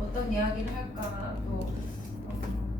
어떤 이야기를 할까 또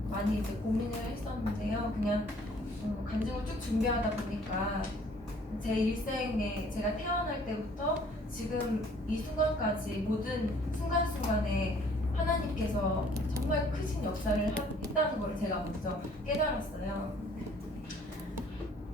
많이 이제 고민을 했었는데요. 그냥 간증을 쭉 준비하다 보니까 제 일생에 제가 태어날 때부터 지금 이 순간까지 모든 순간순간에 하나님께서 정말 크신 역사를 했다는 걸 제가 먼저 깨달았어요.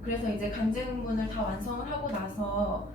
그래서 이제 간증문을 다 완성을 하고 나서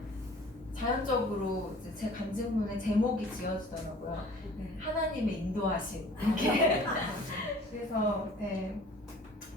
자연적으로 이제 제 간증문의 제목이 지어지더라고요. 네, 하나님의 인도하심 이렇게. 그래서 네,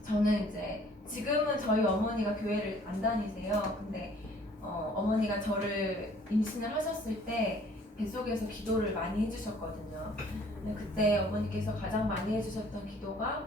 저는 이제 지금은 저희 어머니가 교회를 안 다니세요. 근데 어머니가 저를 임신을 하셨을 때 뱃속에서 기도를 많이 해주셨거든요. 근데 그때 어머니께서 가장 많이 해주셨던 기도가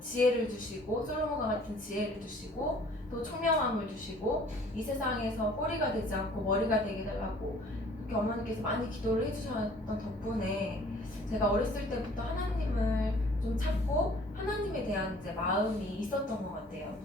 지혜를 주시고 솔로몬과 같은 지혜를 주시고 또 총명함을 주시고 이 세상에서 꼬리가 되지 않고 머리가 되게 달라고 그렇게 어머니께서 많이 기도를 해주셨던 덕분에 제가 어렸을 때부터 하나님을 좀 찾고 하나님에 대한 이제 마음이 있었던 것 같아요.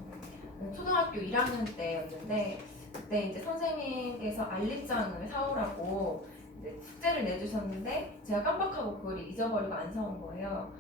초등학교 1학년 때였는데 그때 이제 선생님께서 알림장을 사오라고 이제 숙제를 내주셨는데 제가 깜빡하고 그걸 잊어버리고 안 사온 거예요.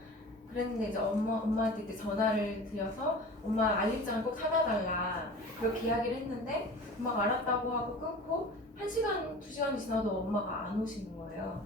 그랬는데 이제 엄마한테 이제 전화를 드려서 엄마 알림장을 꼭 사다 달라 그렇게 이야기를 했는데 엄마가 알았다고 하고 끊고 1시간, 2시간이 지나도 엄마가 안 오시는 거예요.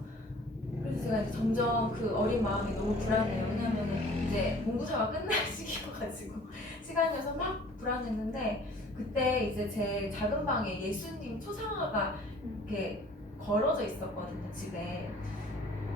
그래서 제가 이제 점점 그 어린 마음이 너무 불안해요. 왜냐면 이제 공부사가 끝날 시기여가지고 시간이어서 막 불안했는데 그때 이제 제 작은 방에 예수님 초상화가 이렇게 걸어져 있었거든요, 집에.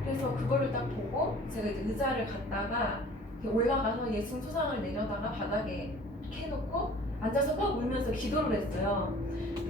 그래서 그거를 딱 보고 제가 이제 의자를 갖다가 이렇게 올라가서 예수님 초상을 내려다가 바닥에 이렇게 해놓고 앉아서 막 울면서 기도를 했어요.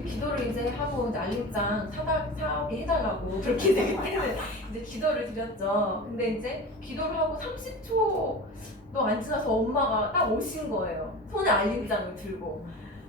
기도를 이제 하고 이제 알림장 사오게 해달라고 그렇게 이제 그때는 이제 기도를 드렸죠. 근데 이제 기도를 하고 30초도 안 지나서 엄마가 딱 오신 거예요. 손에 알림장을 들고.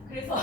그래서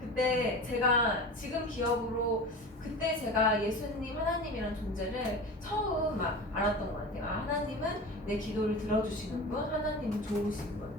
그때 제가 지금 기억으로 그때 제가 예수님, 하나님이란 존재를 처음 막 알았던 것 같아요. 아, 하나님은 내 기도를 들어주시는 분, 하나님은 좋으신 분.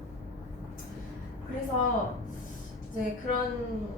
그래서 이제 그런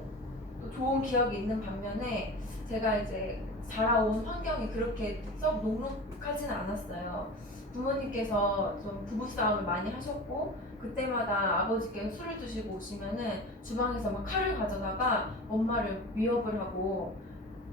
좋은 기억이 있는 반면에 제가 이제 자라온 환경이 그렇게 썩 녹록하지는 않았어요. 부모님께서 좀 부부싸움을 많이 하셨고 그때마다 아버지께서 술을 드시고 오시면은 주방에서 막 칼을 가져다가 엄마를 위협을 하고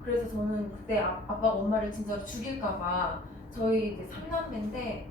그래서 저는 그때 아빠가 엄마를 진짜로 죽일까봐 저희 이제 3남매인데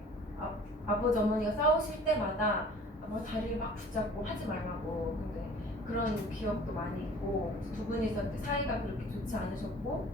아버지 어머니가 싸우실 때마다 뭐 다리를 막 붙잡고 하지 말라고 근데 그런 기억도 많이 있고 두 분이서 사이가 그렇게 좋지 않으셨고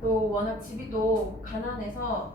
또 워낙 집이 또 가난해서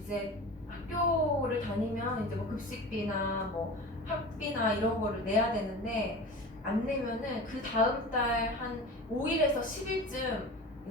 이제 학교를 다니면 이제 뭐 급식비나 뭐 학비나 이런 거를 내야 되는데 안 내면은 그 다음 달 한 5일에서 10일쯤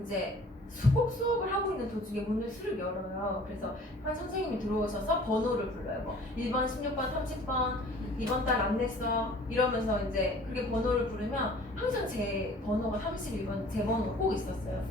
이제 꼭 수업을 하고 있는 도중에 문을 스르륵 열어요. 그래서 한 선생님이 들어오셔서 번호를 불러요. 뭐 1번, 16번, 30번 이번 달 안 냈어 이러면서 이제 그렇게 번호를 부르면 항상 제 번호가 31번 제 번호가 꼭 있었어요.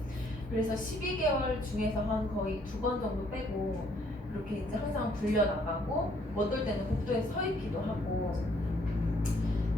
그래서 12개월 중에서 한 거의 2번 정도 빼고 그렇게 이제 항상 불려 나가고 뭐 어떨 때는 복도에서 서 있기도 하고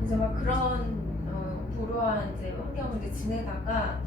이제 막 그런 불우한 이제 환경을 이제 지내다가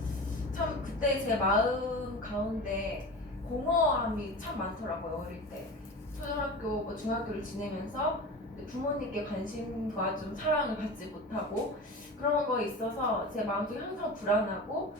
참 그때 제 마음 가운데 공허함이 참 많더라고요. 어릴 때 초등학교 뭐 중학교를 지내면서 부모님께 관심과 좀 사랑을 받지 못하고 그런 거에 있어서 제 마음속이 항상 불안하고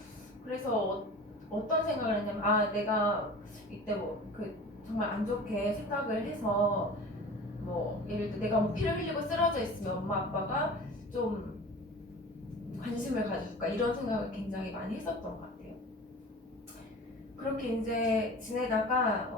그래서 어떤 생각을 했냐면 아 내가 이때 뭐 그 정말 안 좋게 생각을 해서 뭐 예를 들어 내가 뭐 피를 흘리고 쓰러져 있으면 엄마 아빠가 좀 관심을 가져줄까 이런 생각을 굉장히 많이 했었던 것 같아요. 그렇게 이제 지내다가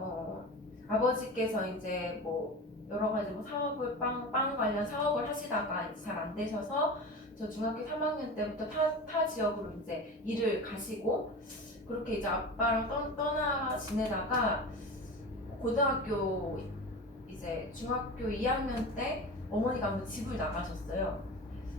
아버지께서 이제 뭐 여러 가지 뭐 사업을 빵 관련 사업을 하시다가 이제 잘 안 되셔서 저 중학교 3학년 때부터 타 지역으로 이제 일을 가시고 그렇게 이제 아빠랑 떠나 지내다가 고등학교 이제 중학교 2학년 때 어머니가 한번 집을 나가셨어요.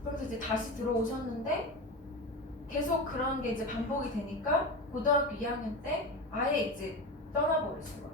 그래서 이제 다시 들어오셨는데 계속 그런 게 이제 반복이 되니까 고등학교 2학년 때 아예 이제 떠나버리신 거예요.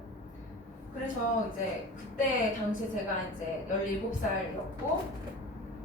그래서 이제 그때 당시에 제가 이제 17살이었고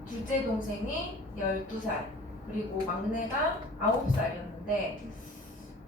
둘째 동생이 12살 그리고 막내가 9살이었는데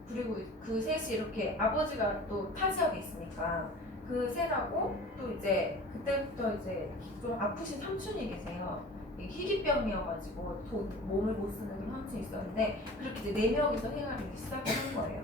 그리고 그 셋이 이렇게 아버지가 또 타 지역에 있으니까 보니까 그 세라고 또 이제 그때부터 이제 좀 아프신 삼촌이 계세요. 희귀병이어가지고 몸을 못 쓰는 그런 삼촌이 있었는데 그렇게 이제 4명이서 생활을 시작한 거예요.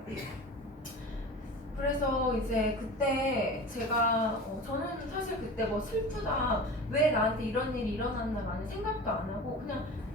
그래서 이제 그때 제가 저는 사실 그때 뭐 슬프다 왜 나한테 이런 일이 일어났나 라는 생각도 안 하고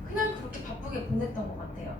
그냥 그렇게 바쁘게 보냈던 것 같아요.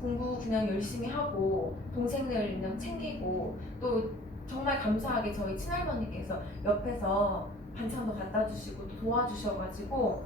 공부 그냥 열심히 하고 동생들 그냥 챙기고 또 정말 감사하게 저희 친할머니께서 옆에서 반찬도 갖다 주시고 또 도와주셔가지고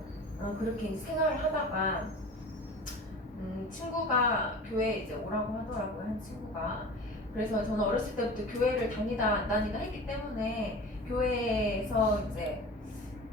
그렇게 이제 생활을 하다가 친구가 교회에 이제 오라고 하더라고요. 한 친구가. 그래서 저는 어렸을 때부터 교회를 다니다 안 다니다 했기 때문에 교회에서 이제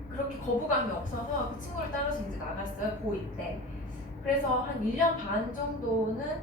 그렇게 거부감이 없어서 그 친구를 따라서 이제 나갔어요. 고2 때. 그래서 한 1년 반 정도는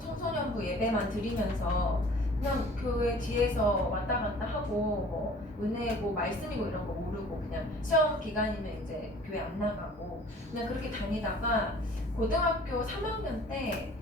청소년부 예배만 드리면서 그냥 교회 뒤에서 왔다 갔다 하고 뭐 은혜고 말씀이고 이런 거 모르고 그냥 시험 기간이면 이제 교회 안 나가고 그냥 그렇게 다니다가 고등학교 3학년 때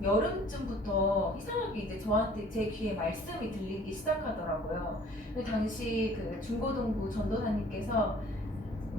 여름쯤부터 이상하게 이제 저한테 제 귀에 말씀이 들리기 시작하더라고요. 그 당시 그 중고등부 전도사님께서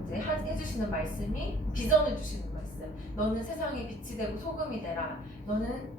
이제 해주시는 말씀이 비전을 주시는 말씀. 너는 세상에 빛이 되고 소금이 되라. 너는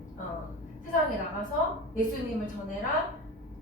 세상에 나가서 예수님을 전해라.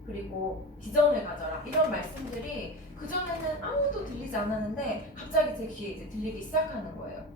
그리고 비전을 가져라. 이런 말씀들이 그전에는 아무도 들리지 않았는데 갑자기 제 귀에 이제 들리기 시작하는 거예요.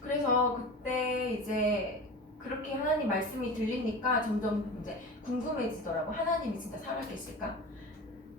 그래서 그때 이제 그렇게 하나님 말씀이 들리니까 점점 이제 궁금해지더라고. 하나님이 진짜 살아계실까?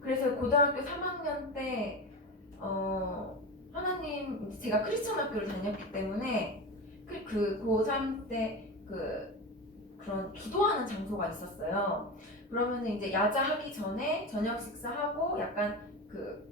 그래서 고등학교 3학년 때 하나님 제가 크리스천 학교를 다녔기 때문에 그 고3 때 그런 기도하는 장소가 있었어요. 그러면은 이제 야자 하기 전에 저녁 식사하고 약간 그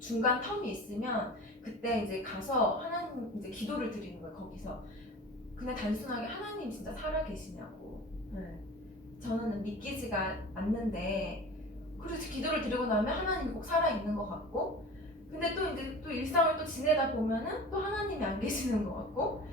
중간 텀이 있으면 그때 이제 가서 하나님 이제 기도를 드리는 거예요. 거기서 그냥 단순하게 하나님 진짜 살아계시냐고. 네. 저는 믿기지가 않는데 그래서 기도를 드리고 나면 하나님이 꼭 살아있는 것 같고 근데 또 이제 또 일상을 또 지내다 보면은 또 하나님이 안 계시는 것 같고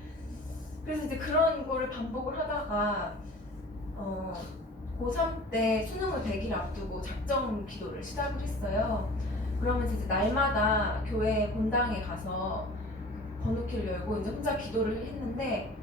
그래서 이제 그런 거를 반복을 하다가 고3 때 수능을 100일 앞두고 작정 기도를 시작을 했어요. 그러면서 이제 날마다 교회 본당에 가서 번호키를 열고 이제 혼자 기도를 했는데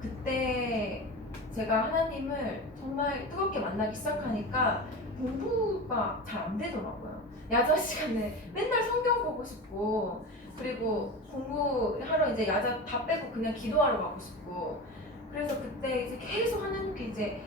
그때 제가 하나님을 정말 뜨겁게 만나기 시작하니까 공부가 잘 안 되더라고요. 야자 시간에 맨날 성경 보고 싶고 그리고 공부하러 이제 야자 다 빼고 그냥 기도하러 가고 싶고 그래서 그때 이제 계속 하나님께 이제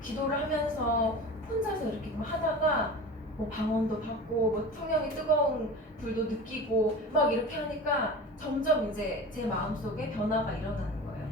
기도를 하면서 혼자서 이렇게 하다가 뭐 방언도 받고 뭐 성령의 뜨거운 불도 느끼고 막 이렇게 하니까 점점 이제 제 마음속에 변화가 일어나는 거예요.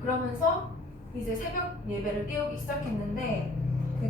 그러면서 이제 새벽 예배를 깨우기 시작했는데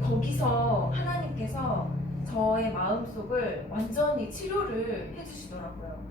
거기서 하나님께서 저의 마음속을 완전히 치료를 해주시더라고요.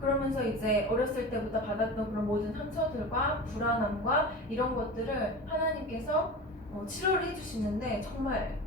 그러면서 이제 어렸을 때부터 받았던 그런 모든 상처들과 불안함과 이런 것들을 하나님께서 치료를 해주시는데 정말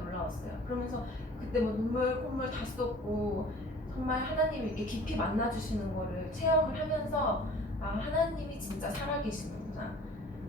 놀라웠어요. 그러면서 그때 뭐 눈물 콧물 다 쏟고 정말 하나님이 이렇게 깊이 만나주시는 거를 체험을 하면서 아 하나님이 진짜 살아계시는구나.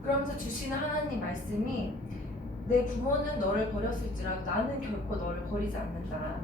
그러면서 주시는 하나님 말씀이 내 부모는 너를 버렸을지라도 나는 결코 너를 버리지 않는다.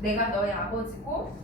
내가 너의 아버지고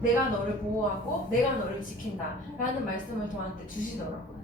내가 너를 보호하고 내가 너를 지킨다 라는 말씀을 저한테 주시더라고요.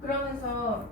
그러면서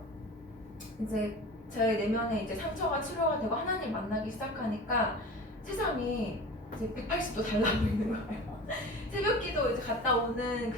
이제 제 내면에 이제 상처가 치료가 되고 하나님 만나기 시작하니까 세상이 이제 180도 달라보이는 거예요. 새벽 기도 이제 갔다 오는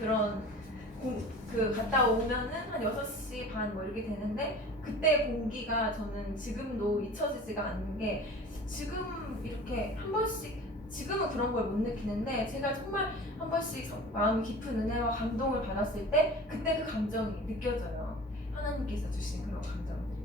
갔다 오면은 한 6시 반 뭐 이렇게 되는데 그때 공기가 저는 지금도 잊혀지지가 않는 게 지금 이렇게 한 번씩 지금은 그런 걸 못 느끼는데 제가 정말 한 번씩 마음이 깊은 은혜와 감동을 받았을 때 그때 그 감정이 느껴져요. 하나님께서 주신 그런 감정들이.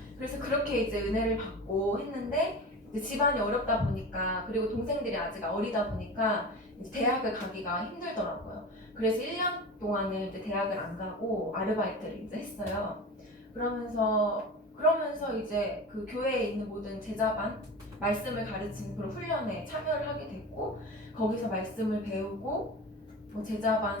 그래서 그렇게 이제 은혜를 받고 했는데 이제 집안이 어렵다 보니까 그리고 동생들이 아직 어리다 보니까 이제 대학을 가기가 힘들더라고요. 그래서 1년 동안은 이제 대학을 안 가고 아르바이트를 이제 했어요. 그러면서 이제 그 교회에 있는 모든 제자반 말씀을 가르치는 그런 훈련에 참여를 하게 됐고 거기서 말씀을 배우고 뭐 제자반,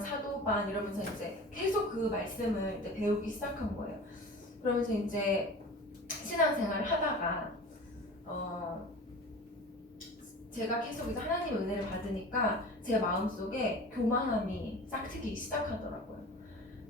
사도반 이러면서 이제 계속 그 말씀을 이제 배우기 시작한 거예요. 그러면서 이제 신앙생활을 하다가 제가 계속 이제 하나님의 은혜를 받으니까 제 마음속에 교만함이 싹트기 시작하더라고요.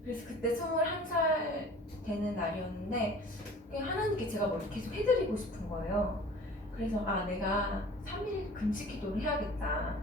그래서 그때 21살 되는 날이었는데 하나님께 제가 뭘 계속 해드리고 싶은 거예요. 그래서 내가 3일 금식 기도를 해야겠다.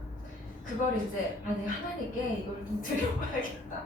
그걸 이제 내가 하나님께 이걸 좀 드려봐야겠다.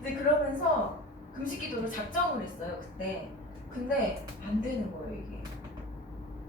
이제 그러면서 금식 기도를 작정을 했어요 그때. 근데 안 되는 거예요 이게.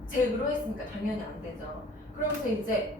제 의로했으니까 당연히 안 되죠. 그러면서 이제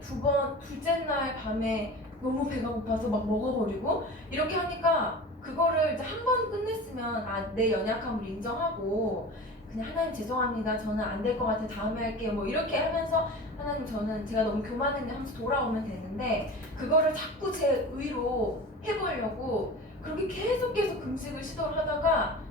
둘째 날 밤에 너무 배가 고파서 막 먹어버리고 이렇게 하니까 그거를 이제 한 번 끝냈으면 내 연약함을 인정하고 그냥 하나님 죄송합니다. 저는 안 될 것 같아. 다음에 할게요. 뭐 이렇게 하면서 하나님 저는 제가 너무 교만했네 하면서 돌아오면 되는데 그거를 자꾸 제 의로 해보려고 그렇게 계속 금식을 시도를 하다가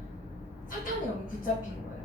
사탄의 영이 붙잡힌 거예요.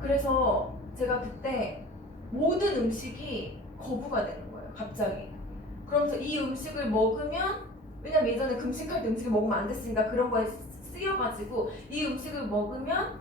그래서 제가 그때 모든 음식이 거부가 되는 거예요. 갑자기. 그러면서 이 음식을 먹으면 왜냐면 예전에 금식할 때 음식을 먹으면 안 됐으니까 그런 거에 쓰여가지고 이 음식을 먹으면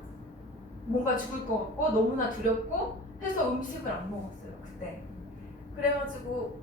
뭔가 죽을 것 같고 너무나 두렵고 해서 음식을 안 먹었어요 그때. 그래가지고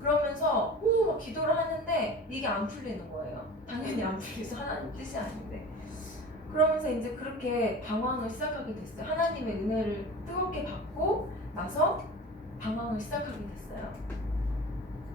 그러면서 막 기도를 하는데 이게 안 풀리는 거예요. 당연히 안 풀리죠. 하나님 뜻이 아닌데. 그러면서 이제 그렇게 방황을 시작하게 됐어요. 하나님의 은혜를 뜨겁게 받고 나서 방황을 시작하게 됐어요.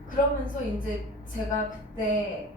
그러면서 이제 제가 그때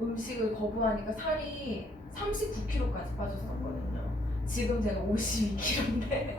음식을 거부하니까 살이 39kg까지 빠졌었거든요. 지금 제가 52kg인데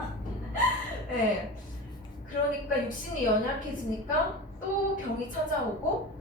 네. 그러니까 육신이 연약해지니까 또 병이 찾아오고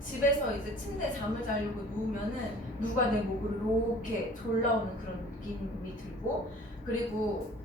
집에서 이제 침대에 잠을 자려고 누우면은 누가 내 목을 이렇게 졸라오는 그런 느낌이 들고 그리고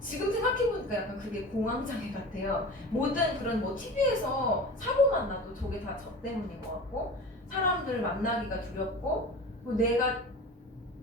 지금 생각해보니까 약간 그게 공황장애 같아요. 모든 그런 TV에서 사고만 나도 저게 다 저 때문인 것 같고 사람들을 만나기가 두렵고 뭐 내가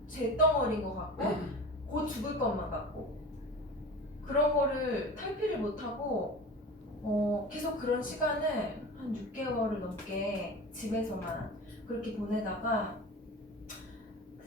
쇳덩어리인 것 같고 곧 죽을 것만 같고 그런 거를 탈피를 못하고 계속 그런 시간을 한 6개월을 넘게 집에서만 그렇게 보내다가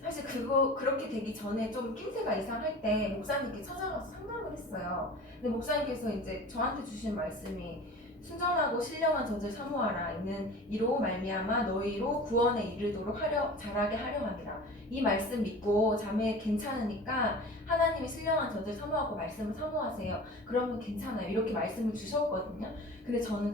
사실 그렇게 되기 전에 좀 낌새가 이상할 때 목사님께 찾아가서 상담을 했어요. 근데 목사님께서 이제 저한테 주신 말씀이 순전하고 신령한 젖을 사모하라. 이는 이로 말미암아 너희로 구원에 이르도록 자라게 하려 함이라. 이 말씀 믿고 자매 괜찮으니까 하나님이 신령한 젖을 사모하고 말씀을 사모하세요. 그러면 괜찮아요. 이렇게 말씀을 주셨거든요. 근데 저는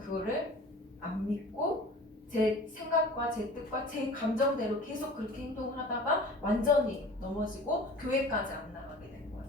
그거를 안 믿고 제 생각과 제 뜻과 제 감정대로 계속 그렇게 행동을 하다가 완전히 넘어지고 교회까지 안 나가게 된 거예요.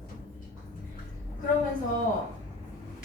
그러면서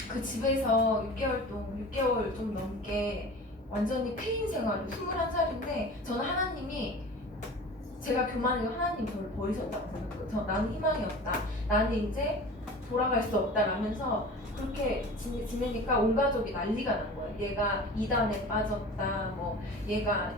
그 집에서 6개월 좀 넘게 완전히 폐인 생활을 21살인데 저는 하나님이 제가 교만해서 하나님 저를 버리셨다고 생각해요. 나는 희망이 없다. 나는 이제 돌아갈 수 없다라면서 그렇게 지내니까 온 가족이 난리가 난 거예요. 얘가 이단에 빠졌다. 뭐 얘가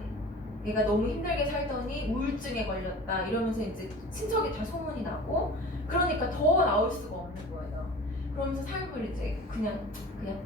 너무 힘들게 살더니 우울증에 걸렸다. 이러면서 이제 친척이 다 소문이 나고 그러니까 더 나올 수가 없는 거예요. 그러면서 삶을 이제 그냥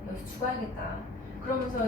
여기서 죽어야겠다. 그러면서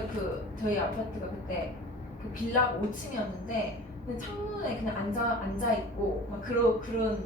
저희 아파트가 그때 그 빌라 5층이었는데 그냥 창문에 그냥 앉아 있고 막 그런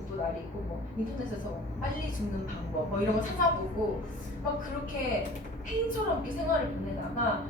또 날이 있고 뭐 인터넷에서 빨리 죽는 방법 뭐 이런 거 찾아보고 막 그렇게 폐인처럼 이렇게 생활을 보내다가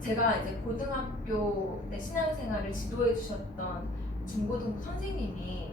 제가 이제 고등학교 때 신앙생활을 지도해 주셨던 중고등부 선생님이랑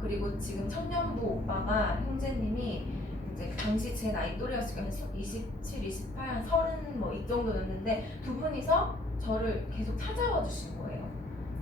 그리고 지금 청년부 오빠가 형제님이 이제 당시 제 나이 또래였으니까 한 27, 28, 한 30 뭐 이 정도였는데 두 분이서 저를 계속 찾아와 주신 거예요.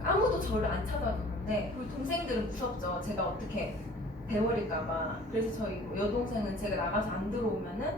아무도 저를 안 찾아줬는데 그리고 동생들은 무섭죠. 제가 어떻게 돼버릴까봐. 그래서 저희 여동생은 제가 나가서 안 들어오면은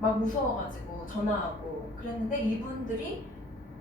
막 무서워가지고 전화하고 그랬는데 이분들이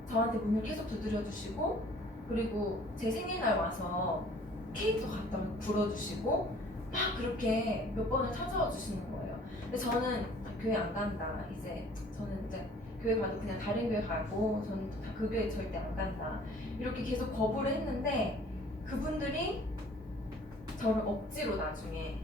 저한테 문을 계속 두드려 주시고 그리고 제 생일날 와서 케이크도 갖다 불어주시고 막 그렇게 몇 번을 찾아와 주시는 거예요. 근데 저는 교회 안 간다. 저는 이제 교회 가도 그냥 다른 교회 가고 저는 그 교회 절대 안 간다. 이렇게 계속 거부를 했는데 그분들이 저를 억지로 나중에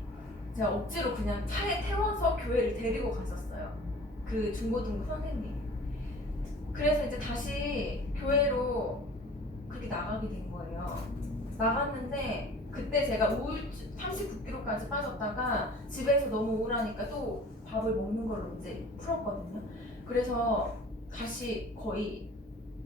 제가 억지로 그냥 차에 태워서 교회를 데리고 갔었어요. 그 중고등부 선생님이. 그래서 이제 다시 교회로 그렇게 나가게 된 거예요. 나갔는데 그때 제가 39kg까지 빠졌다가 집에서 너무 우울하니까 또 밥을 먹는 걸로 이제 풀었거든요. 그래서 다시 거의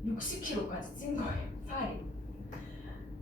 60kg까지 찐 거예요, 살이.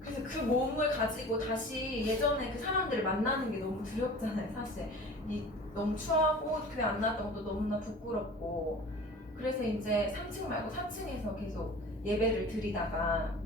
그래서 그 몸을 가지고 다시 예전에 그 사람들을 만나는 게 너무 두렵잖아요, 사실. 너무 추하고 교회 안 나왔던 것도 너무나 부끄럽고. 그래서 이제 3층 말고 4층에서 계속 예배를 드리다가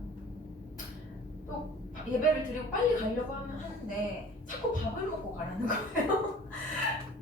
또 예배를 드리고 빨리 가려고 하는데 자꾸 밥을 먹고 가라는 거예요.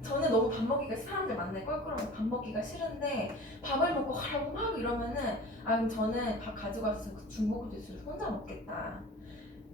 저는 너무 밥 먹기가, 사람들 만나게 껄끄러워서 밥 먹기가 싫은데 밥을 먹고 가라고 막 이러면은 그럼 저는 밥 가져가서 그 중고기 주스를 혼자 먹겠다.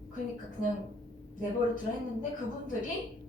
그러니까 그냥 내버려두라 했는데 그분들이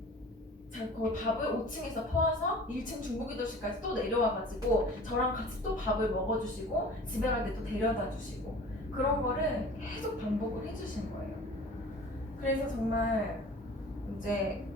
거의 밥을 5층에서 퍼와서 1층 중고기 도시까지 또 내려와가지고 저랑 같이 또 밥을 먹어주시고 집에 갈 때 또 데려다 주시고 그런 거를 계속 반복을 해주신 거예요. 그래서 정말 이제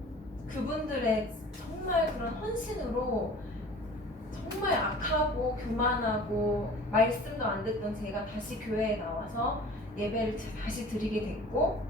그분들의 정말 그런 헌신으로 정말 악하고 교만하고 말씀도 안 듣던 제가 다시 교회에 나와서 예배를 다시 드리게 됐고,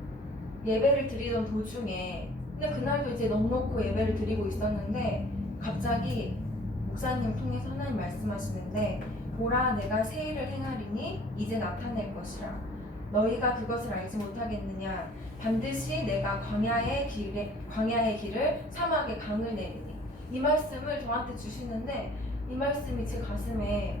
예배를 드리던 도중에 근데 그날도 이제 넉넉고 예배를 드리고 있었는데 갑자기 목사님 통해서 하나님 말씀하시는데, 보라 내가 새 일을 행하리니 이제 나타낼 것이라. 너희가 그것을 알지 못하겠느냐. 반드시 내가 광야의 길을 사막에 강을 내리니. 이 말씀을 저한테 주시는데 이 말씀이 제 가슴에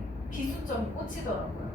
비수점이 꽂히더라고요.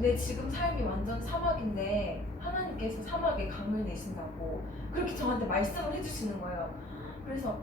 내 지금 삶이 완전 사막인데 하나님께서 사막에 강을 내신다고 그렇게 저한테 말씀을 해주시는 거예요. 그래서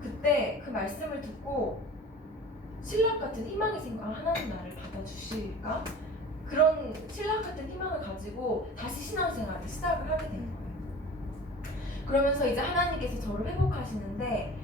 그때 그 말씀을 듣고 신랑 같은 희망이 생겨. 하나님 나를 받아주실까? 그런 신랑 같은 희망을 가지고 다시 신앙생활을 시작을 하게 된 거예요. 그러면서 이제 하나님께서 저를 회복하시는데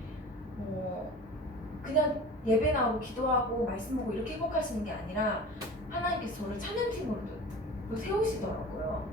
그냥 예배 나오고 기도하고 말씀 보고 이렇게 회복하시는 게 아니라 하나님께서 저를 찬양팀으로 세우시더라고요.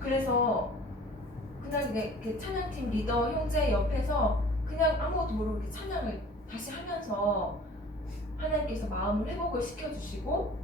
그래서 그날 이렇게 찬양팀 리더 형제 옆에서 그냥 아무것도 모르게 찬양을 다시 하면서 하나님께서 마음을 회복을 시켜주시고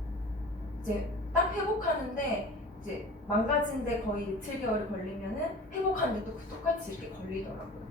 이제 딱 회복하는데 이제 망가진데 거의 이틀 겨울이 걸리면은 회복하는데 또 똑같이 이렇게 걸리더라고요.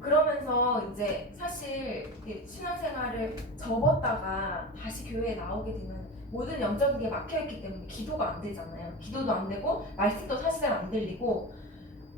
그러면서 이제 사실 신앙생활을 접었다가 다시 교회에 나오게 되면 모든 영적인 게 막혀있기 때문에 기도가 안 되잖아요. 기도도 안 되고 말씀도 사실 안 들리고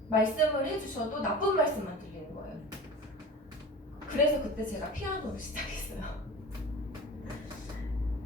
말씀을 해주셔도 나쁜 말씀만 들리는 거예요. 그래서 그때 제가 피아노를 시작했어요.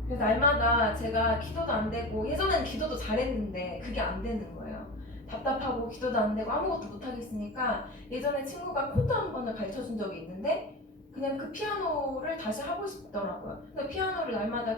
그래서 날마다 제가 기도도 안 되고 예전에는 기도도 잘했는데 그게 안 되는 거예요. 답답하고 기도도 안 되고 아무것도 못 하겠으니까 예전에 친구가 코드 한 번을 가르쳐 준 적이 있는데 그냥 그 피아노를 다시 하고 싶더라고요. 근데 피아노를 날마다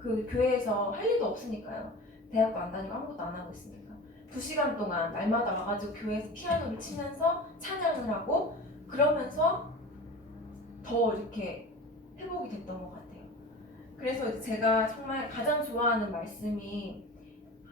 그 교회에서 할 일도 없으니까요. 대학도 안 다니고 아무것도 안 하고 있으니까 2시간 동안 날마다 와가지고 교회에서 피아노를 치면서 찬양을 하고 그러면서 더 이렇게 회복이 됐던 것 같아요. 그래서 제가 정말 가장 좋아하는 말씀이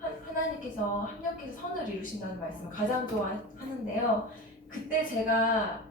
하나님께서 합력해서 선을 이루신다는 말씀을 가장 좋아하는데요. 그때 제가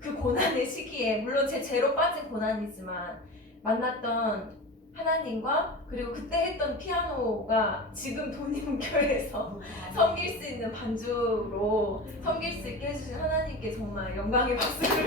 그 고난의 시기에 물론 제 죄로 빠진 고난이지만 만났던 하나님과 그리고 그때 했던 피아노가 지금 돈이문교회에서 섬길 수 있는 반주로 섬길 수 있게 해주신 하나님께 정말 영광의 박수를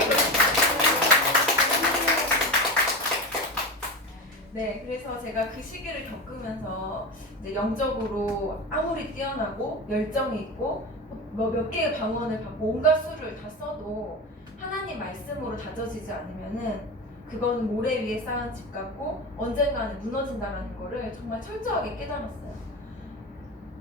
네, 그래서 제가 그 시기를 겪으면서 이제 영적으로 아무리 뛰어나고 열정이 있고 몇 개의 방언을 받고 온갖 수를 다 써도 하나님 말씀으로 다져지지 않으면은 그건 모래 위에 쌓은 집 같고 언젠가는 무너진다라는 거를 정말 철저하게 깨달았어요.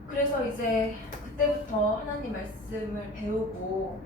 그래서 이제 그때부터 하나님 말씀을 배우고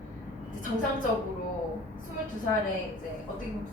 이제 정상적으로 22살에 이제 어떻게 보면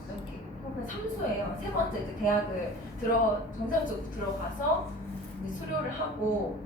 그냥 삼수예요. 세 번째 이제 대학을 정상적으로 들어가서 이제 수료를 하고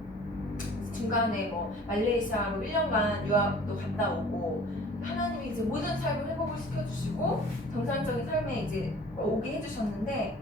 중간에 뭐 말레이시아로 1년간 유학도 갔다 오고 하나님이 이제 모든 삶을 회복을 시켜주시고 정상적인 삶에 이제 오게 해주셨는데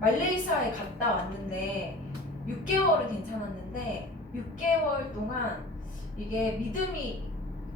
말레이시아에 갔다 왔는데 6개월은 괜찮았는데 6개월 동안 이게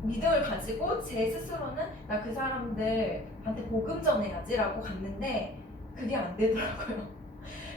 믿음을 가지고 제 스스로는 나 그 사람들한테 복음 전해야지 라고 갔는데 그게 안 되더라고요.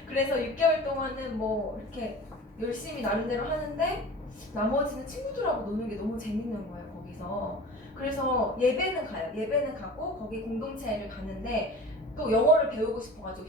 그래서 6개월 동안은 뭐 이렇게 열심히 나름대로 하는데 나머지는 친구들하고 노는 게 너무 재밌는 거예요, 거기서. 그래서 예배는 가요. 예배는 가고 거기 공동체를 가는데 또 영어를 배우고 싶어가지고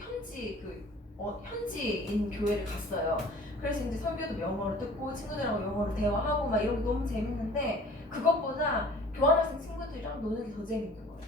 현지인 교회를 갔어요. 그래서 이제 설교도 영어로 듣고 친구들하고 영어로 대화하고 막 이런 게 너무 재밌는데 그것보다 교환학생 친구들이랑 노는 게 더 재밌는 거예요.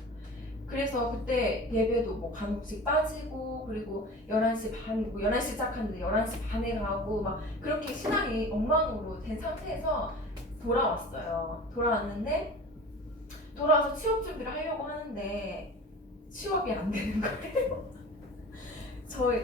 그래서 그때 예배도 뭐 간혹씩 빠지고 그리고 11시 반, 뭐 11시 시작하는데 11시 반에 가고 막 그렇게 신앙이 엉망으로 된 상태에서 돌아왔어요. 돌아와서 취업 준비를 하려고 하는데 취업이 안 되는 거예요.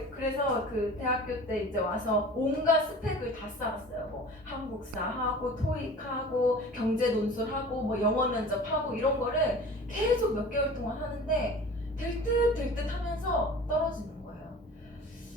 그래서 그 대학교 때 이제 와서 온갖 스펙을 다 쌓았어요. 뭐 한국사 하고 토익하고 경제 논술하고 뭐 영어 면접하고 이런 거를 계속 몇 개월 동안 하는데 될 듯 하면서 떨어지는 거예요.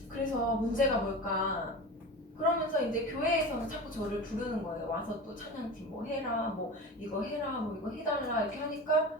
그래서 문제가 뭘까? 그러면서 이제 교회에서는 자꾸 저를 부르는 거예요. 와서 또 찬양팀 뭐 해라, 뭐 이거 해라, 뭐 이거 해달라 이렇게 하니까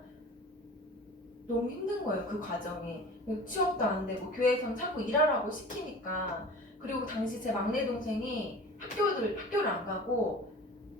너무 힘든 거예요. 그 과정이. 취업도 안 되고 교회에서는 자꾸 일하라고 시키니까. 그리고 당시 제 막내 동생이 학교를 안 가고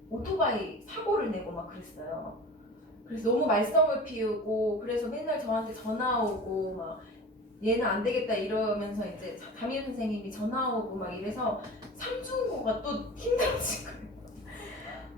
오토바이 사고를 내고 막 그랬어요. 그래서 너무 말썽을 피우고 그래서 맨날 저한테 전화 오고 막 얘는 안 되겠다 이러면서 이제 담임 선생님이 전화 오고 막 이래서 삼중고가 또 힘들어진 거예요.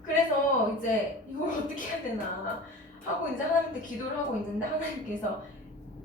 그래서 이제 이걸 어떻게 해야 되나 하고 이제 하나님께 기도를 하고 있는데 하나님께서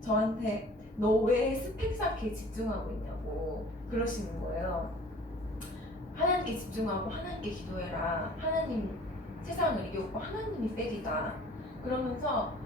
저한테 너 왜 스펙 쌓기에 집중하고 있냐고 그러시는 거예요. 하나님께 집중하고 하나님께 기도해라. 하나님 세상을 이겼고 하나님이 백이다. 그러면서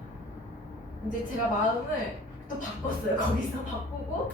이제 제가 마음을 또 바꿨어요. 거기서 바꾸고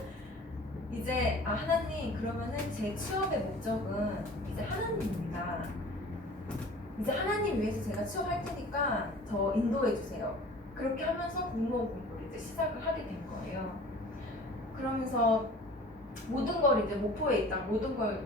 이제 하나님 그러면은 제 취업의 목적은 이제 하나님입니다. 이제 하나님 위해서 제가 취업할 테니까 저 인도해 주세요. 그렇게 하면서 공무원 공부를 이제 시작을 하게 된 거예요. 그러면서 모든 걸 이제 목포에 있다 모든 걸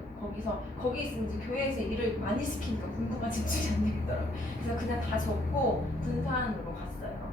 거기 있으면 이제 교회에서 일을 많이 시키니까 공부가 집중이 안 되겠더라고요. 그래서 그냥 다 접고 군산으로 갔어요.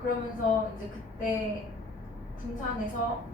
그러면서 이제 그때 군산에서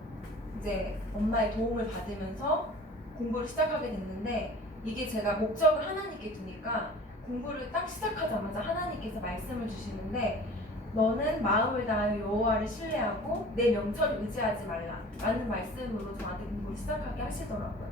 이제 엄마의 도움을 받으면서 공부를 시작하게 됐는데 이게 제가 목적을 하나님께 두니까 공부를 딱 시작하자마자 하나님께서 말씀을 주시는데 너는 마음을 다하여 여호와를 신뢰하고 내 명철을 의지하지 말라 라는 말씀으로 저한테 공부를 시작하게 하시더라고요.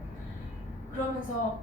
그러면서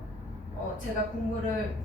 제가 공부를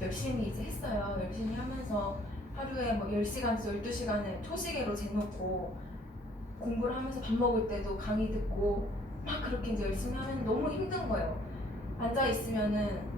열심히 이제 했어요. 열심히 하면서 하루에 뭐 10시간에서 12시간을 초시계로 재놓고 공부를 하면서 밥 먹을 때도 강의 듣고 막 그렇게 이제 열심히 하면 너무 힘든 거예요. 앉아 있으면은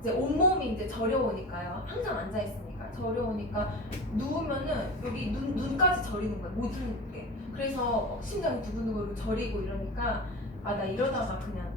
이제 온몸이 이제 저려오니까요. 항상 앉아 있으니까 저려오니까 누우면은 여기 눈까지 저리는 거예요. 모든 게. 그래서 심장이 두근두근 저리고 이러니까 나 이러다가 그냥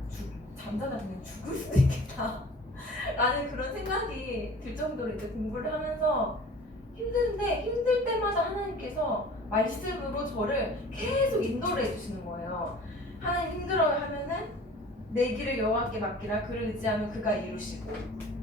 잠자다 그냥 죽을 수도 있겠다. 라는 그런 생각이 들 정도로 이제 공부를 하면서 힘든데 힘들 때마다 하나님께서 말씀으로 저를 계속 인도를 해주시는 거예요. 하나님 힘들어요 하면은 내 길을 여호와께 맡기라 그를 의지하면 그가 이루시고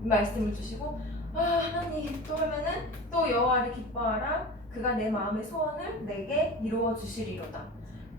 말씀을 주시고 하나님 또 하면은 또 여호와를 기뻐하라 그가 내 마음의 소원을 내게 이루어 주시리로다.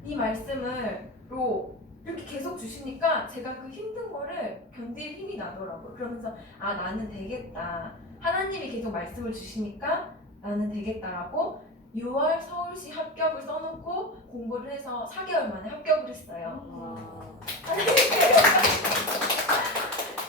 이 말씀을로 이렇게 계속 주시니까 제가 그 힘든 거를 견딜 힘이 나더라고요. 그러면서 나는 되겠다. 하나님이 계속 말씀을 주시니까 나는 되겠다라고 6월 서울시 합격을 써놓고 공부를 해서 4개월 만에 합격을 했어요.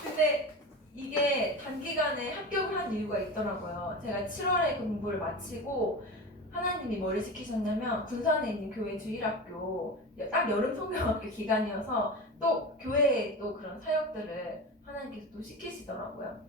근데 이게 단기간에 합격을 한 이유가 있더라고요. 제가 7월에 공부를 마치고 하나님이 뭐를 시키셨냐면 군산에 있는 교회 주일학교 딱 여름 성경학교 기간이어서 또 교회에 또 그런 사역들을 하나님께서 또 시키시더라고요.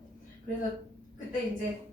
그래서 그때 이제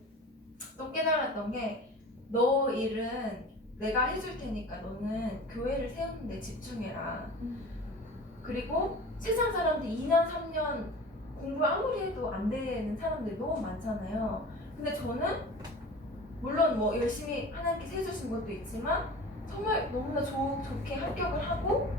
또 깨달았던 게 너 일은 내가 해줄 테니까 너는 교회를 세우는 데 집중해라. 그리고 세상 사람들 2년 3년 공부 아무리 해도 안 되는 사람들이 너무 많잖아요. 근데 저는 물론 뭐 열심히 하나님께서 해주신 것도 있지만 정말 너무나 좋게 합격을 하고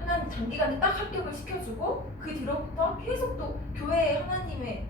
하나님 단기간에 딱 합격을 시켜주고 그 뒤로부터 계속 또 교회에 하나님의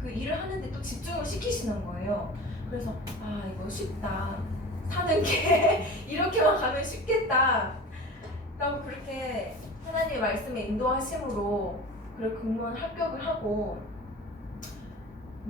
그 일을 하는데 또 집중을 시키시는 거예요. 그래서 이거 쉽다. 사는 게 이렇게만 가면 쉽겠다. 라고 그렇게 하나님의 말씀에 인도하심으로 그렇게 공무원 합격을 하고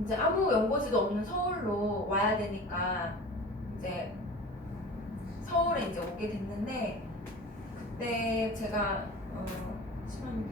이제 아무 연고지도 없는 서울로 와야 되니까 이제 오게 됐는데 그때 제가 심한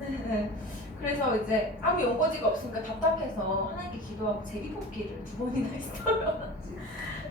네. 그래서 이제 아무 연고지가 없으니까 답답해서 하나님께 기도하고 제비뽑기를 2번이나 했어요.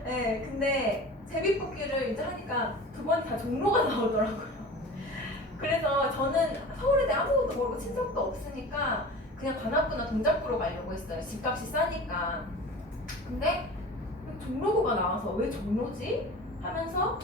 네, 근데 제비뽑기를 이제 하니까 2번이 다 종로가 나오더라고요. 그래서 저는 서울에 아무것도 모르고 친척도 없으니까 그냥 관악구나 동작구로 가려고 했어요. 집값이 싸니까. 근데 종로구가 나와서 왜 종로지? 하면서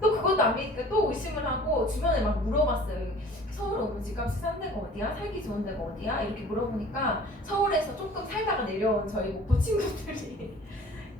또 그것도 안 믿으니까 또 의심을 하고 주변에 막 물어봤어요. 서울 오면 집값이 싼 데가 어디야? 살기 좋은 데가 어디야? 이렇게 물어보니까 서울에서 조금 살다가 내려온 저희 목포 친구들이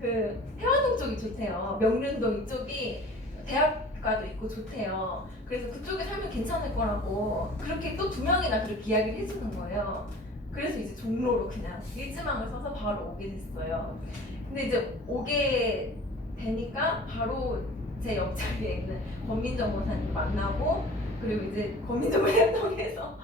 그 해화동 쪽이 좋대요. 명륜동 이쪽이 대학가도 있고 좋대요. 그래서 그쪽에 살면 괜찮을 거라고 그렇게 또 2명이나 그렇게 이야기를 해주는 거예요. 그래서 이제 종로로 그냥 일지망을 써서 바로 오게 됐어요. 근데 이제 오게 되니까 바로 제 옆자리에 있는 권민정 목사님 만나고 그리고 이제 권민정을 통해서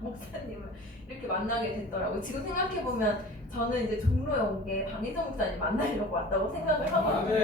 목사님을 이렇게 만나게 됐더라고요. 지금 생각해보면 저는 이제 종로에 온 게 박민정 목사님 만나려고 왔다고 생각을 하거든요.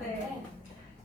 네.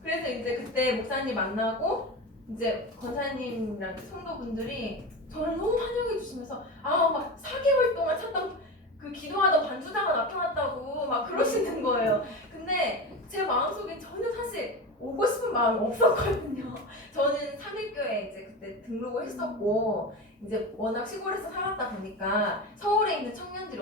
그래서 이제 그때 목사님 만나고 이제 권사님이랑 성도분들이 저를 너무 환영해 주시면서 막 4개월 동안 찾던 그 기도하던 반주자가 나타났다고 막 그러시는 거예요. 근데 제 마음속에 전혀 사실 오고 싶은 마음이 없었거든요. 저는 삼일교회 이제 그때 등록을 했었고 이제 워낙 시골에서 살았다 보니까 서울에 있는 청년들이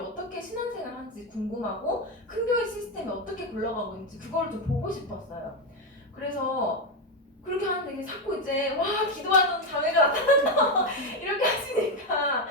어떻게 신앙생활 하는지 궁금하고 큰 교회 시스템이 어떻게 굴러가고 있는지 그걸 좀 보고 싶었어요. 그래서 그렇게 하는데 자꾸 이제 와 기도하던 자매가 나타난다 이렇게 하시니까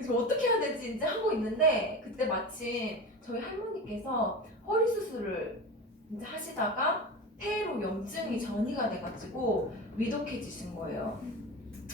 지금 어떻게 해야 되지 이제 하고 있는데 그때 마침 저희 할머니께서 허리 수술을 이제 하시다가 폐로 염증이 전이가 돼가지고 위독해지신 거예요.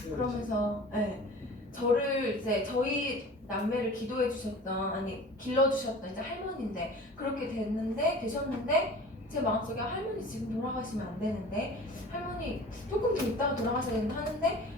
그러면서 네, 저를 이제 저희 남매를 기도해 주셨던 길러 주셨던 이제 할머니인데 그렇게 되셨는데 제 마음속에 할머니 지금 돌아가시면 안 되는데 할머니 조금 더 있다가 돌아가셔야 되는데 하는데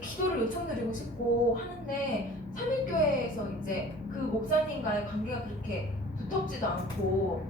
기도를 요청드리고 싶고 하는데 삼일교회에서 이제 그 목사님과의 관계가 그렇게 두텁지도 않고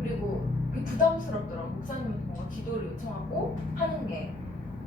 그리고 그게 부담스럽더라고요. 목사님한테 뭔가 기도를 요청하고 하는 게.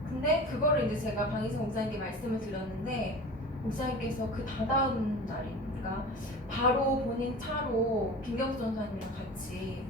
근데 그거를 이제 제가 방희성 목사님께 말씀을 드렸는데 목사님께서 그 다다음 날이니까 바로 본인 차로 김경수 전사님이랑 같이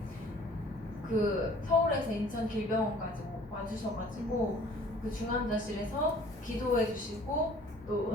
그 서울에서 인천 길병원까지 와주셔가지고 그 중환자실에서 기도해 주시고 또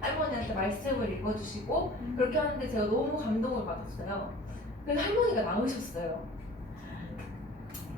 할머니한테 말씀을 읽어주시고 그렇게 하는데 제가 너무 감동을 받았어요. 그래서 할머니가 나으셨어요.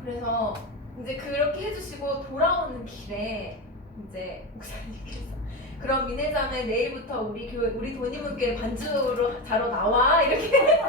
그래서 이제 그렇게 해주시고 돌아오는 길에 이제 목사님께서 그럼 미네자매 내일부터 우리 돈이문교회 반주로 자러 나와 이렇게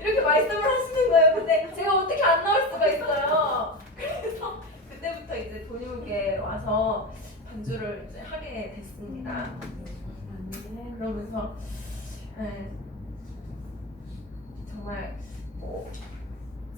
이렇게 말씀을 하시는 거예요. 근데 제가 어떻게 안 나올 수가 있어요. 그래서 그때부터 이제 돈이문교회 와서 반주를 이제 하게 됐습니다. 그러면서 정말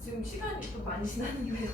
지금 시간이 좀 많이 지나는 게 되게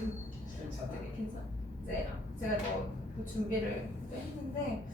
괜찮아. 이제 제가 그 준비를 했는데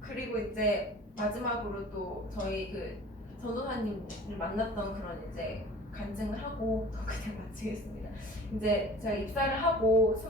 그리고 이제 마지막으로 또 저희 그 전도사님을 만났던 그런 이제 간증을 하고 그냥 마치겠습니다. 이제 제가 입사를 하고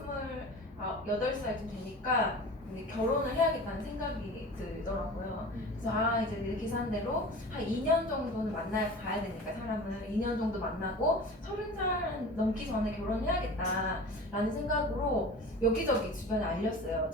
28살쯤 되니까 이제 결혼을 해야겠다는 생각이 들더라고요. 그래서 이제 이렇게 대로 한 2년 정도는 봐야 되니까 사람을 2년 정도 만나고 30살 넘기 전에 결혼해야겠다라는 생각으로 여기저기 주변에 알렸어요.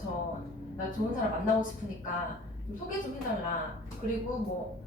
나 좋은 사람 만나고 싶으니까 좀 소개 좀 해달라. 그리고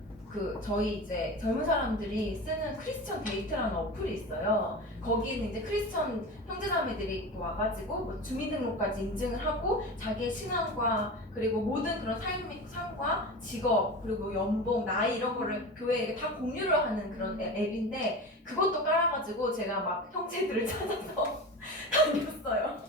저희 이제 젊은 사람들이 쓰는 크리스천 데이트라는 어플이 있어요. 거기는 이제 크리스천 형제자매들이 와가지고 주민등록까지 인증을 하고 자기의 신앙과 그리고 모든 그런 삶과 직업 그리고 연봉, 나이 이런 거를 교회에 다 공유를 하는 그런 앱인데 그것도 깔아가지고 제가 막 형제들을 찾아서 다녔어요.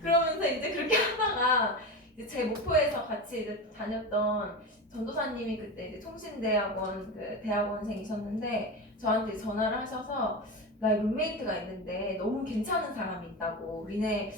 그러면서 이제 그렇게 하다가 이제 제 목포에서 같이 이제 다녔던 전도사님이 그때 이제 통신대학원 그 대학원생이셨는데 저한테 전화를 하셔서 나 룸메이트가 있는데 너무 괜찮은 사람이 있다고 리네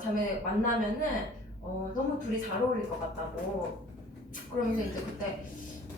자매 만나면은 너무 둘이 잘 어울릴 것 같다고 그러면서 이제 그때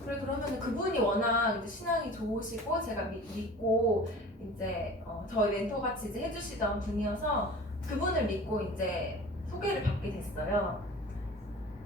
그래 그러면 그분이 워낙 이제 신앙이 좋으시고 제가 믿고 이제 저희 멘토 같이 이제 해주시던 분이어서 그분을 믿고 이제 소개를 받게 됐어요.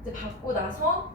이제 받고 나서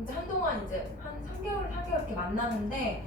이제 한동안 이제 한 3개월, 4개월 이렇게 만나는데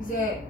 이제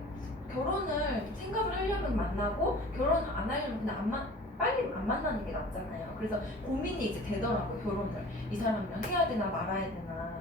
결혼을 생각을 하려면 만나고 결혼 안 하려면 그냥 빨리 안 만나는 게 낫잖아요. 그래서 고민이 이제 되더라고요. 결혼을 이 사람이랑 해야 되나 말아야 되나.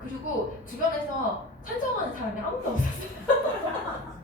그리고 주변에서 찬성하는 사람이 아무도 없었어요.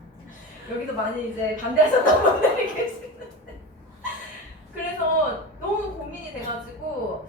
여기도 많이 이제 반대하셨던 분들이 계시는데 그래서 너무 고민이 돼가지고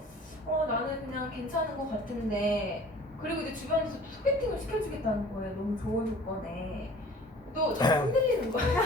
나는 그냥 괜찮은 것 같은데 그리고 이제 주변에서 소개팅을 시켜주겠다는 거예요. 너무 좋은 조건에 또 저 흔들리는 거예요.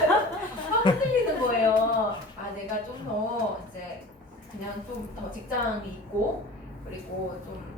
흔들리는 거예요. 아 내가 좀 더 이제 그냥 좀 더 직장이 있고 그리고 좀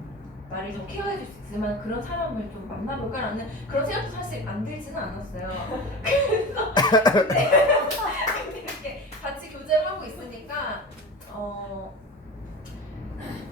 나를 더 케어해줄 수 있지만 그런 사람을 좀 만나볼까라는 그런 생각도 사실 안 들지는 않았어요. 그래서 근데 이렇게 같이 교제를 하고 있으니까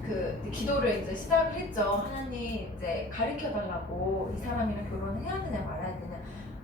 그 기도를 이제 시작을 했죠. 하나님 이제 가르쳐 달라고 이 사람이랑 결혼을 해야 되냐 말아야 되냐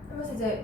하면서 이제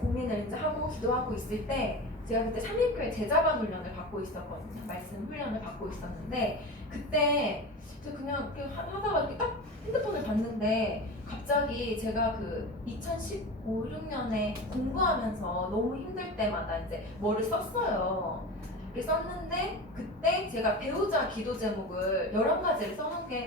고민을 이제 하고 기도하고 있을 때 제가 그때 삼일교회 제자반 훈련을 받고 있었거든요. 말씀 훈련을 받고 있었는데 그때 저 그냥 이렇게 하다가 이렇게 딱 핸드폰을 봤는데 갑자기 제가 그 2015, 16년에 공부하면서 너무 힘들 때마다 이제 뭐를 썼어요. 이렇게 썼는데 그때 제가 배우자 기도 제목을 11가지를 써놓은 게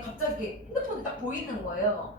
갑자기 핸드폰에 딱 보이는 거예요.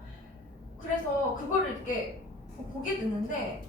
그래서 그거를 이렇게 보게 됐는데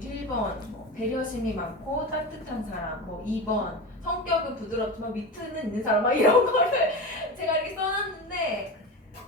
1번 배려심이 많고 따뜻한 사람, 2번 성격은 부드럽지만 위트는 있는 사람 막 이런 거를 제가 이렇게 써놨는데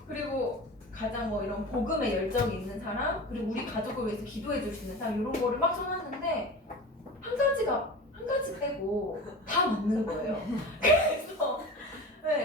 그리고 가장 이런 복음에 열정이 있는 사람 그리고 우리 가족을 위해서 기도해 줄 수 있는 사람 이런 거를 막 써놨는데 한 가지 빼고 다 맞는 거예요.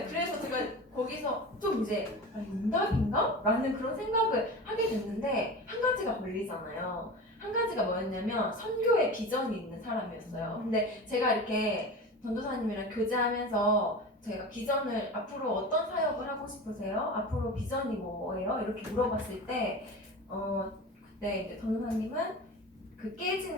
그래서 제가 거기서 좀 이제 응답인가? 라는 그런 생각을 하게 됐는데 한 가지가 걸리잖아요. 한 가지가 뭐였냐면 선교의 비전이 있는 사람이었어요. 근데 제가 이렇게 전도사님이랑 교제하면서 제가 비전을 앞으로 어떤 사역을 하고 싶으세요? 앞으로 비전이 뭐예요? 이렇게 물어봤을 때 그때 이제 전도사님은 그 깨진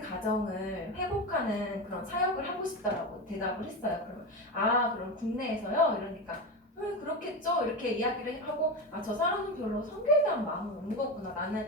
가정을 회복하는 그런 사역을 하고 싶다라고 대답을 했어요. 그럼 국내에서요? 이러니까 그렇겠죠? 이렇게 이야기를 하고 저 사람은 별로 선교에 대한 마음은 없는 거구나. 나는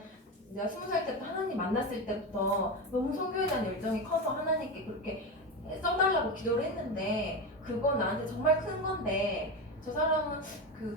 내가 20살 때부터 하나님 만났을 때부터 너무 선교에 대한 열정이 커서 하나님께 그렇게 써달라고 기도를 했는데 그건 나한테 정말 큰 건데 저 사람은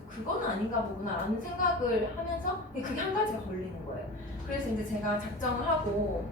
그건 아닌가 보구나 라는 생각을 하면서 그게 한 가지가 걸리는 거예요. 그래서 이제 제가 작정을 하고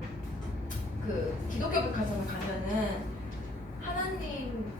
그 기독교 백화점을 가면은 하나님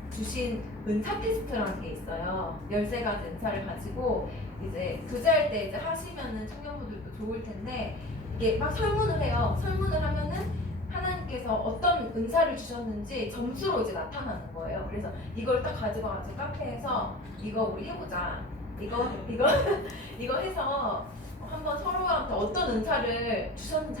주신 은사 테스트라는 게 있어요. 13가지 은사를 가지고 이제 교제할 때 이제 하시면은 청년분들도 좋을 텐데 이게 막 설문을 해요. 설문을 하면은 하나님께서 어떤 은사를 주셨는지 점수로 이제 나타나는 거예요. 그래서 이걸 딱 가지고 와서 카페에서 이거 우리 해보자. 이거 해서 한번 서로한테 어떤 은사를 주셨는지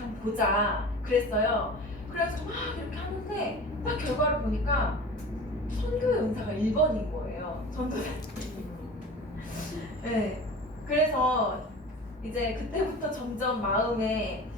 한번 보자. 그랬어요. 그래서 막 이렇게 하는데 딱 결과를 보니까 선교의 은사가 1번인 거예요. 전도사님. 네. 그래서 이제 그때부터 점점 마음에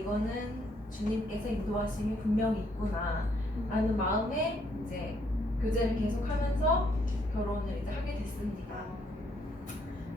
이거는 주님께서 인도하심이 분명히 있구나 라는 마음에 이제 교제를 계속하면서 결혼을 이제 하게 됐습니다.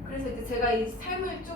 그래서 이제 제가 이 삶을 쭉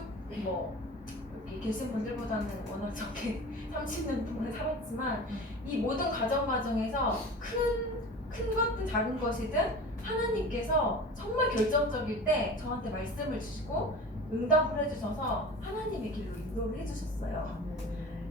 여기 계신 분들보다는 워낙 적게 30년 동안 살았지만 이 모든 과정에서 큰 것든 작은 것이든 하나님께서 정말 결정적일 때 저한테 말씀을 주시고 응답을 해주셔서 하나님의 길로 인도를 해주셨어요.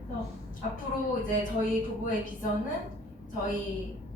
그래서 앞으로 이제 저희 부부의 비전은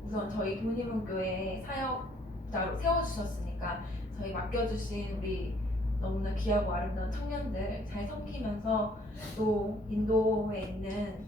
우선 저희 돈이문교회 사역자로 세워주셨으니까 저희 맡겨주신 우리 너무나 귀하고 아름다운 청년들 잘 섬기면서 또 인도에 있는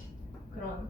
그런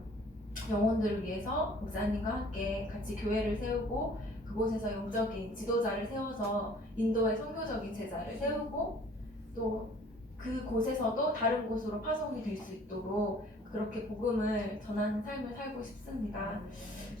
영혼들을 위해서 목사님과 함께 같이 교회를 세우고 그곳에서 영적인 지도자를 세워서 인도의 선교적인 제자를 세우고 또 그곳에서도 다른 곳으로 파송이 될 수 있도록 그렇게 복음을 전하는 삶을 살고 싶습니다.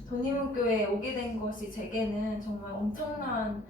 돈이문교회에 오게 된 것이 제게는 정말 엄청난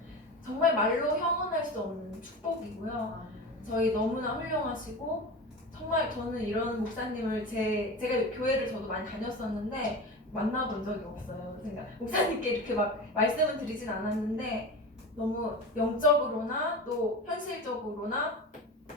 정말 말로 형언할 수 없는 축복이고요. 저희 너무나 훌륭하시고 정말 저는 이런 목사님을 제가 교회를 저도 많이 다녔었는데 만나본 적이 없어요. 제가 목사님께 이렇게 막 말씀을 드리진 않았는데 너무 영적으로나 또 현실적으로나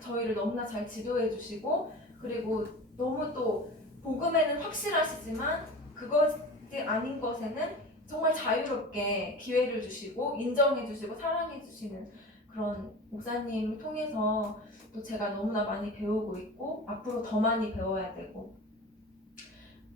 저희를 너무나 잘 지도해 주시고 그리고 너무 또 복음에는 확실하시지만 그것이 아닌 것에는 정말 자유롭게 기회를 주시고 인정해 주시고 사랑해 주시는 그런 목사님 통해서 또 제가 너무나 많이 배우고 있고 앞으로 더 많이 배워야 되고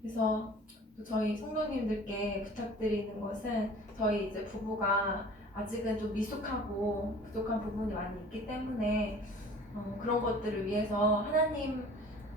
그래서 또 저희 성도님들께 부탁드리는 것은 저희 이제 부부가 아직은 좀 미숙하고 부족한 부분이 많이 있기 때문에 그런 것들을 위해서 하나님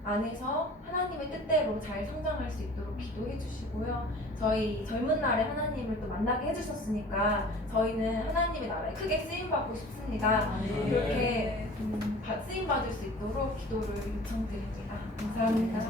안에서 하나님의 뜻대로 잘 성장할 수 있도록 기도해 주시고요. 저희 젊은 날에 하나님을 또 만나게 해주셨으니까 저희는 하나님의 나라에 크게 쓰임받고 싶습니다. 그렇게 쓰임받을 수 있도록 기도를 요청드립니다. 감사합니다.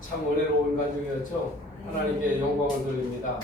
참 은혜로운 가족이었죠. 하나님께 영광을 돌립니다.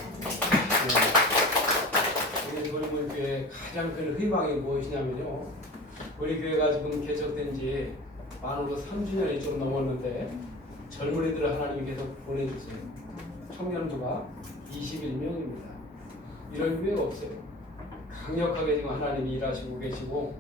우리 도림문교회 가장 큰 희망이 무엇이냐면요. 우리 교회가 지금 개척된 지 만으로 3주년이 좀 넘었는데 젊은이들을 하나님이 계속 보내주세요. 청년부가 21명입니다. 이런 교회가 없어요. 강력하게 지금 하나님이 일하시고 계시고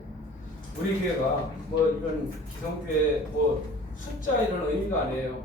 우리 교회가 뭐 이런 기성교회 뭐 숫자 이런 의미가 아니에요.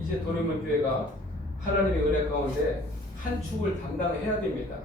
이제 도림문교회가 하나님의 은혜 가운데 한 축을 담당해야 됩니다.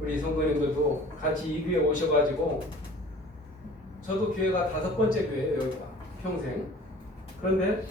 우리 성도님들도 같이 이 교회에 오셔가지고 저도 교회가 5번째 교회예요. 여기가 평생. 그런데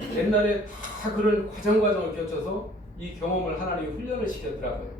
옛날에 다 그런 과정을 거쳐서 이 경험을 하나님이 훈련을 시켰더라고요.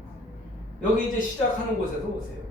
여기 이제 시작하는 곳에서 오세요.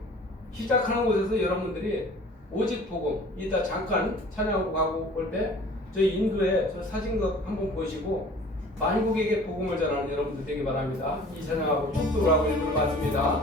시작하는 곳에서 여러분들이 오직 복음 이따 잠깐 찬양하고 가고 올 때 저희 인도에 저 사진도 한번 보시고 만국에게 복음을 전하는 여러분들 되기 바랍니다. 이 찬양하고 축도를 하고 읽는 것 같습니다.